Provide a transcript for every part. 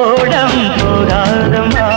ஓடம் போகாதம்மா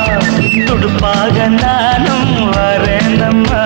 துடுப்பாக நானும் வரேனம்மா.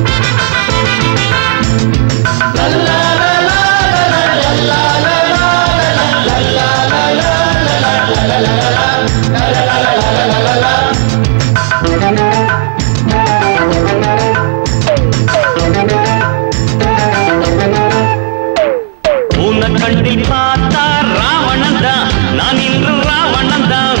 கண்ணில் பார்த்தா ராவணன் தான், நான் இன்று ராவணன் தான்.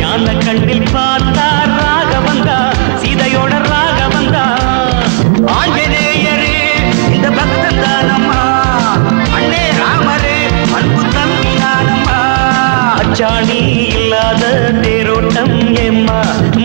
ஞான கண்ணில் பார்த்தா ராகவன் தான், சீதையோட ராகவன் தான். ஆஞ்சநேயரே இந்த பக்தன் தானம்மா, அண்ணே ராமரே அன்பு தம்பி நானம்மா. அச்சாணி இல்லாத தேரோட்டம் ஏம்மா,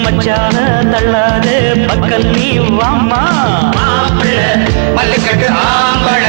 மச்சான தள்ளாத பக்கல் நீ வாம்மா. மல்லிக்கட்டு ஆம்பள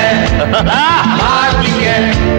மாத்திக்க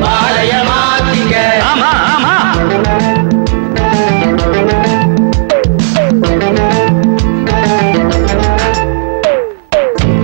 பாளைய மாத்திக்க. ஆமா ஆமா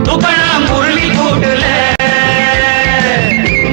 துக்கணம் குருவி கூட்டுல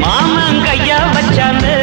மாமன் கையா வச்சான்னு.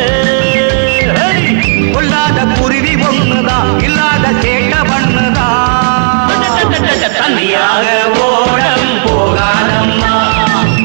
கொள்ளாத குருவி ஒண்ணுதான், இல்லாத சேட்ட பண்ணுதான். தனியாக ஓடம் போகாதம்மா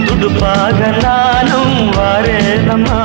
துடுப்பாக நானும் வரேனம்மா.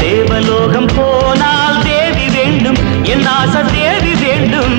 தேவலோகம் போனால் தேவி வேண்டும், என் ஆசை தேவி வேண்டும்.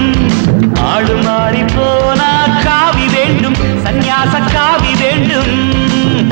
ஆடு மாறி போனா காவி வேண்டும், சந்நியாச காவி வேண்டும்.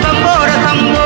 சம்போர சம்போ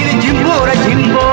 இது ஜிம்போர ஜிம்போ,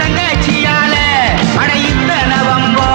தங்கச்சியால அடையித்தன வம்போ.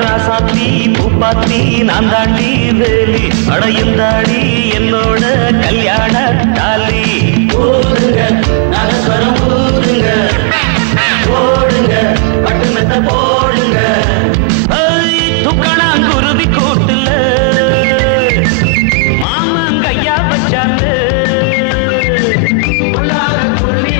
ராசாத்தி பூப்பாத்தி நான் தாண்டி வேலி அடையுந்தாடி